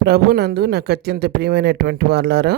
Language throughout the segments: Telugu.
ప్రభునందు నాకు అత్యంత ప్రియమైనటువంటి వాళ్ళారా,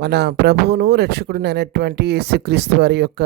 మన ప్రభువును రక్షకుడునైనటువంటి యేసుక్రీస్తు వారి యొక్క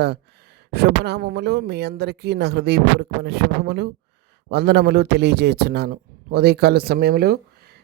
శుభనామములు మీ అందరికీ నా హృదయపూర్వకమైన శుభములు వందనములు తెలియజేస్తున్నాను. ఉదయకాల సమయంలో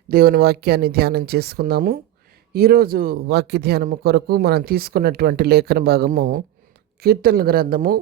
దేవుని వాక్యాన్ని ధ్యానం చేసుకుందాము. ఈరోజు వాక్య ధ్యానము కొరకు మనం తీసుకున్నటువంటి లేఖన భాగము కీర్తనల గ్రంథము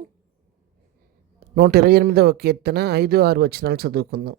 128వ కీర్తన 5-6 వచనాలు చదువుకుందాం.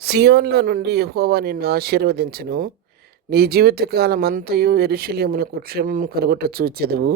సియోన్లో నుండి యెహోవా నిన్ను ఆశీర్వదించును. నీ జీవితకాలం అంతయు యెరూషలేమునకు క్షేమం కలుగుట చూచెదవు.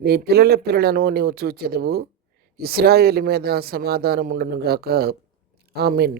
నీ పిల్లల పిల్లలను నీవు చూచెదవు. ఇశ్రాయేలు మీద సమాధానం ఉండునుగాక. ఆమేన్.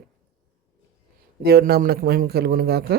దేవుడి నామమునకు మహిమ కలుగును గాక.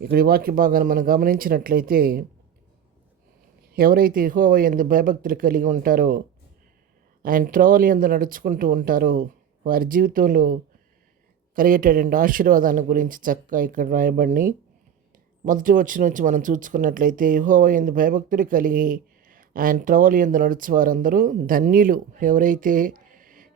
ఇక్కడ ఈ వాక్య భాగాన్ని మనం గమనించినట్లయితే, ఎవరైతే యెహోవా యందు భయభక్తులు కలిగి ఉంటారో, ఆయన త్రోవల యందు నడుచుకుంటూ ఉంటారో, వారి జీవితంలో కలిగేటటువంటి ఆశీర్వాదాల గురించి చక్కగా ఇక్కడ రాయబడి మొదటి వచ్చిన నుంచి మనం చూసుకున్నట్లయితే, యెహోవా యందు భయభక్తులు కలిగి ఆయన త్రోవల యందు నడుచు వారందరూ ధన్యులు. ఎవరైతే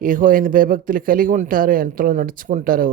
యెహోవా యందు భయభక్తులు కలిగి ఉంటారో, ఆయన త్రోవలో నడుచుకుంటారో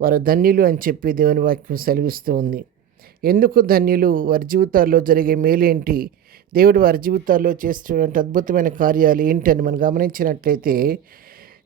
వారు ధన్యులు అని చెప్పి దేవుని వాక్యం సెలవిస్తూ ఉంది. ఎందుకు ధన్యులు? వారి జీవితాల్లో జరిగే మేలేంటి, దేవుడు వారి జీవితాల్లో చేస్తున్నటువంటి అద్భుతమైన కార్యాలు ఏంటని మనం గమనించినట్లయితే,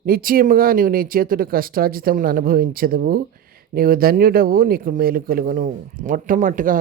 నిశ్చయముగా నీవు నీ చేతుల కష్టార్జితమును అనుభవించదవు. నీవు ధన్యుడవు, నీకు మేలు కలుగును. మొట్టమొదటిగా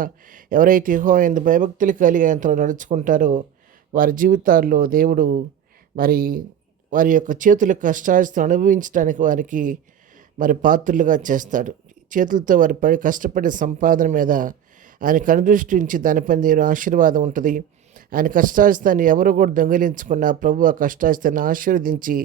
ఎవరైతే యెహోవా యందు భయభక్తులు కలిగి ఆయనతో నడుచుకుంటారో వారి జీవితాల్లో దేవుడు మరి వారి యొక్క చేతుల కష్టార్జితం అనుభవించడానికి వారికి మరి పాత్రులుగా చేస్తాడు. చేతులతో వారి కష్టపడే సంపాదన మీద ఆయన కనుదృష్టి ఉంచి దానిపైన దేవుని ఆశీర్వాదం ఉంటుంది. ఆయన కష్టార్జితాన్ని ఎవరు కూడా దొంగిలించుకున్న ప్రభు ఆ కష్టార్జితాన్ని ఆశీర్వదించి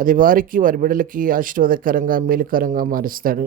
అది వారికి వారి బిడ్డలకి ఆశీర్వాదకరంగా మేలుకరంగా మారుస్తాడు.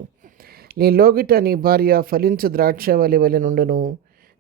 నీ లోగిట నీ భార్య ఫలించు ద్రాక్షవల్లి వలె నుండును.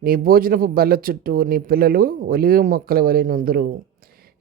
నీ భోజనపు బల్ల చుట్టూ నీ పిల్లలు ఒలివ మొక్కల వలె నుందురు.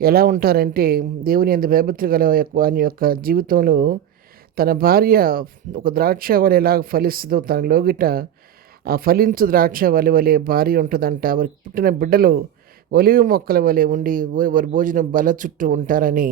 ఎలా ఉంటారంటే, దేవుని యందు భయభక్తులు గల వారి యొక్క జీవితంలో తన భార్య ఒక ద్రాక్ష వలెలాగా ఫలిస్తుందో, తన లోగిట ఆ ఫలించు ద్రాక్ష వలె భార్య ఉంటుందంట. వారికి పుట్టిన బిడ్డలు ఒలివ మొక్కల వలె ఉండి వారి భోజనం బల చుట్టూ ఉంటారని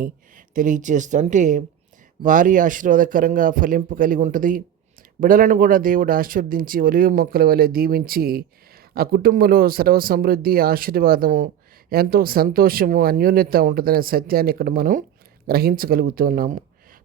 తెలియచేస్తూ, అంటే భార్య ఆశీర్వాదకరంగా ఫలింపు కలిగి ఉంటుంది. బిడ్డలను కూడా దేవుడు ఆశీర్వదించి ఒలివ మొక్కల వలె దీవించి ఆ కుటుంబంలో సర్వ సమృద్ధి, ఆశీర్వాదము, ఎంతో సంతోషము, అన్యోన్యత ఉంటుందనే సత్యాన్ని ఇక్కడ మనం గ్రహించగలుగుతున్నాము.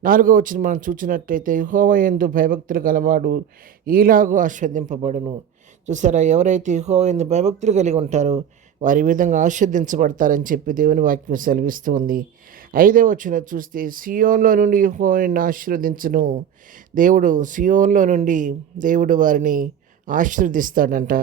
4వ వచనం మనం చూసినట్లయితే, యెహోవా యందు భయభక్తులు గలవాడు ఈలాగు ఆస్వాదింపబడును. చూసారా, ఎవరైతే యెహోవా యందు భయభక్తులు కలిగి ఉంటారో వారి విధంగా ఆశీర్వదించబడతారని చెప్పి దేవుని వాక్యం సెలవిస్తూ ఉంది. 5వ వచనం చూస్తే, సియోన్లో నుండి యెహోవా నిన్ను ఆశీర్వదించును. దేవుడు సియోన్లో నుండి దేవుడు వారిని ఆశీర్వదిస్తాడంట.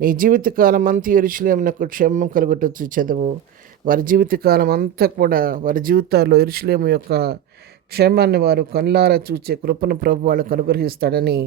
నీ జీవితకాలం అంతా యెరూషలేమునకు క్షేమం కలుగుట చూచెదవు. వారి జీవితకాలం అంతా కూడా వారి జీవితాల్లో యెరూషలేము యొక్క క్షేమాన్ని వారు కళ్ళారా చూచే కృపను ప్రభు వాళ్ళకు అనుగ్రహిస్తాడని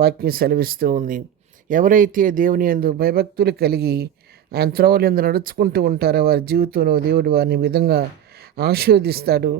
వాక్యం సెలవిస్తూ ఉంది. ఎవరైతే దేవుని యందు భయభక్తులు కలిగి ఆయన త్రోవల యందు నడుచుకుంటూ ఉంటారో వారి జీవితంలో దేవుడు వారిని విధంగా ఆశీర్వదిస్తాడు.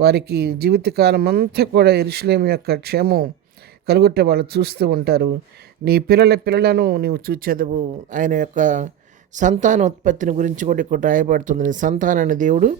వారికి జీవితకాలం అంతా కూడా యెరూషలేము యొక్క క్షేమం కలుగుట వాళ్ళు చూస్తూ ఉంటారు. నీ పిల్లల పిల్లలను నీవు చూచెదవు. ఆయన యొక్క సంతాన ఉత్పత్తిని గురించి కూడా ఇక్కడ రాయబడుతుంది. నీ సంతానాన్ని దేవుడు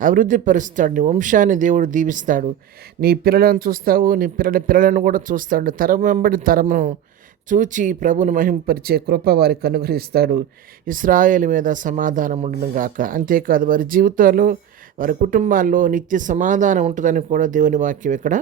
అభివృద్ధి పరుస్తాడు. నీ వంశాన్ని దేవుడు దీవిస్తాడు. నీ పిల్లలను చూస్తావు, నీ పిల్లల పిల్లలను కూడా చూస్తాడు. తరం వెంబడి తరమును చూచి ప్రభువును మహింపరిచే కృప వారికి అనుగ్రహిస్తాడు. ఇశ్రాయేలు మీద సమాధానం ఉండును గాక. అంతేకాదు, వారి జీవితాల్లో వారి కుటుంబాల్లో నిత్య సమాధానం ఉంటుందని కూడా దేవుని వాక్యం ఇక్కడ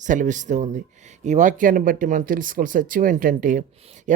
సెలవిస్తూ ఉంది. ఈ వాక్యాన్ని బట్టి మనం తెలుసుకోవాల్సిన సత్యం ఏంటంటే,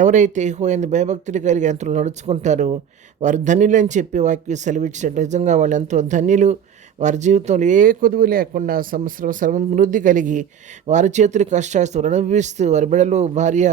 ఎవరైతే యెహోవా యందు భయభక్తులు కలిగి ఎంతో నడుచుకుంటారో వారు ధన్యులు అని చెప్పి వాక్యం సెలవిచ్చినట్టు నిజంగా వాళ్ళు ఎంతో ధన్యులు. వారి జీవితంలో ఏ కొదువు లేకుండా సంవత్సరం సమృద్ధి కలిగి వారి చేతులు కష్టాస్తూ అనుభవిస్తూ వారి బిడ్డలు, భార్య,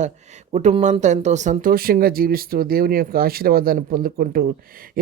కుటుంబం అంతా ఎంతో సంతోషంగా జీవిస్తూ దేవుని యొక్క ఆశీర్వాదాన్ని పొందుకుంటూ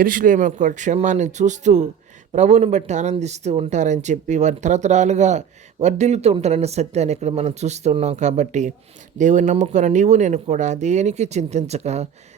యెరూషలేము యొక్క క్షేమాన్ని చూస్తూ ప్రభువుని బట్టి ఆనందిస్తూ ఉంటారని చెప్పి వారి తరతరాలుగా వర్ధిల్లుతూ ఉంటారనే సత్యాన్ని ఇక్కడ మనం చూస్తున్నాం. కాబట్టి దేవుని నమ్ముకున్న నీవు నేను కూడా దేనికి చింతించక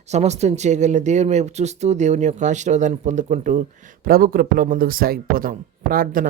సమస్తం చేయగలిగిన దేవుని వైపు చూస్తూ దేవుని యొక్క ఆశీర్వాదాన్ని పొందుకుంటూ ప్రభు కృపలో ముందుకు సాగిపోదాం. ప్రార్థన.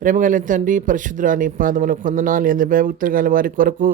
ప్రేమగలిగిన తండ్రి, పరిశుద్ధుడా, నీ పాదముల కొందనాలు ఎందు భయభక్తులు గల వారి కొరకు,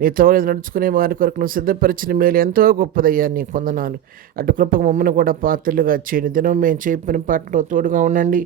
నీ త్రోవలో నడుచుకునే వారి కొరకు నువ్వు సిద్ధపరిచిన మేలు ఎంతో గొప్పదయ్యా, నీ కొందనాలు. అటు కృపకు మమ్మల్ని కూడా పాత్రలుగా చేయండి. దినం మేము చేయి పని పాటలో తోడుగా ఉండండి.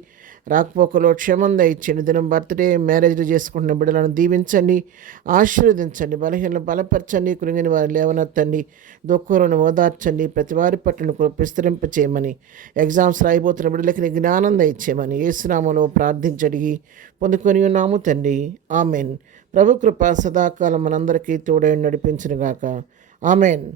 రాకపోకలో క్షేమం దయచేయండి. దినం బర్త్డే మ్యారేజ్లు చేసుకుంటున్న బిడ్డలను దీవించండి, ఆశీర్వదించండి. బలహీనలు బలపరచండి, కృంగిని వారు లేవనెత్తండి, దుఃఖులను ఓదార్చండి. ప్రతి వారి పట్ల విస్తరింప చేయమని, ఎగ్జామ్స్ రాయిపోతున్న బిడ్డలకి నీ జ్ఞానం దయచేయమని యేసునామములో ప్రార్థించడిగి పొందుకొని ఉన్నాము తండ్రి. ఆమెన్. ప్రభు కృప సదాకాలం మనందరికీ తోడై నడిపించునుగాక. ఆమెన్.